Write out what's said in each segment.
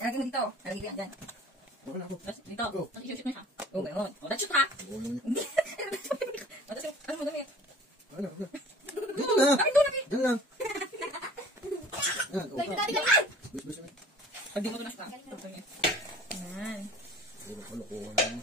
Lagi mo dito. Lagi ko yan dyan. Wala ako. Tapos dito. Go. Tapos i-shoot mo siya. Oo, gano'n. O, that's shoot ha. Hindi. Tapos yung, ano mo dami? Wala ako. Dito na. Bakit doon lagi? Diyan lang. Yan. Dali, dali, dali. Bis mo. Pag di mo tunas ka. Yan. Puro kalokohan naman.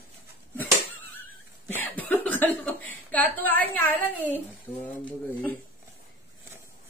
Katuwaan nga lang eh. Ito ang bagay eh.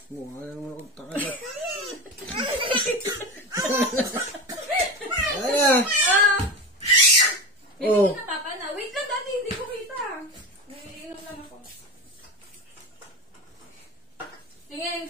Mukha na naman akong takad. Ayan. Hindi ko napapa na. Wait lang dati, hindi ko kita. Naiinom lang ako. Tingin.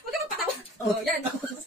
Huwag ka magpatawa. Oh, yan.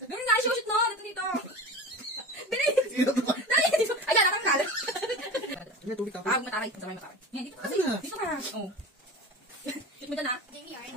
Gawin nga, shoot mo. Dito. Bilis. Dali, dito. Ayan, natanggal. Ano tubig tapos? Tawag mataray. Sabay mataray. Yan, dito ka. Ano na? Dito ka. Oh. Shoot mo dyan ha.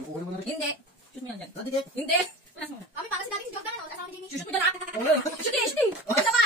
Mukha naman na rin. Hindi. Shoot mo yan dyan. Dati kek. Hindi. Panas mo. Kami para si Daddy si Jordan, kasama ni Jamie. Shoot mo dyan ha. Wala. Shoot eh, shoot eh. Isa pa.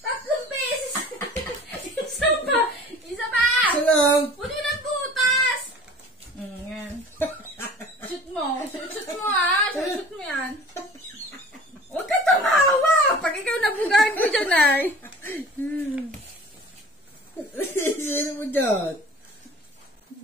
Tatlong beses. Isa pa. Isa pa. Isa lang. Puti ng butas. Yan. Shoot mo. Shoot mo ha. Shoot mo yan. Huwag ka tumawa. Pag ikaw nabugaan ko dyan ay. Sino mo dyan?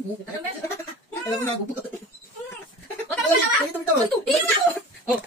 Ano ba? Alam mo na ako. Huwag ka magpatawa. Nakita mo ito. Ito. Hindi na ako. Oh.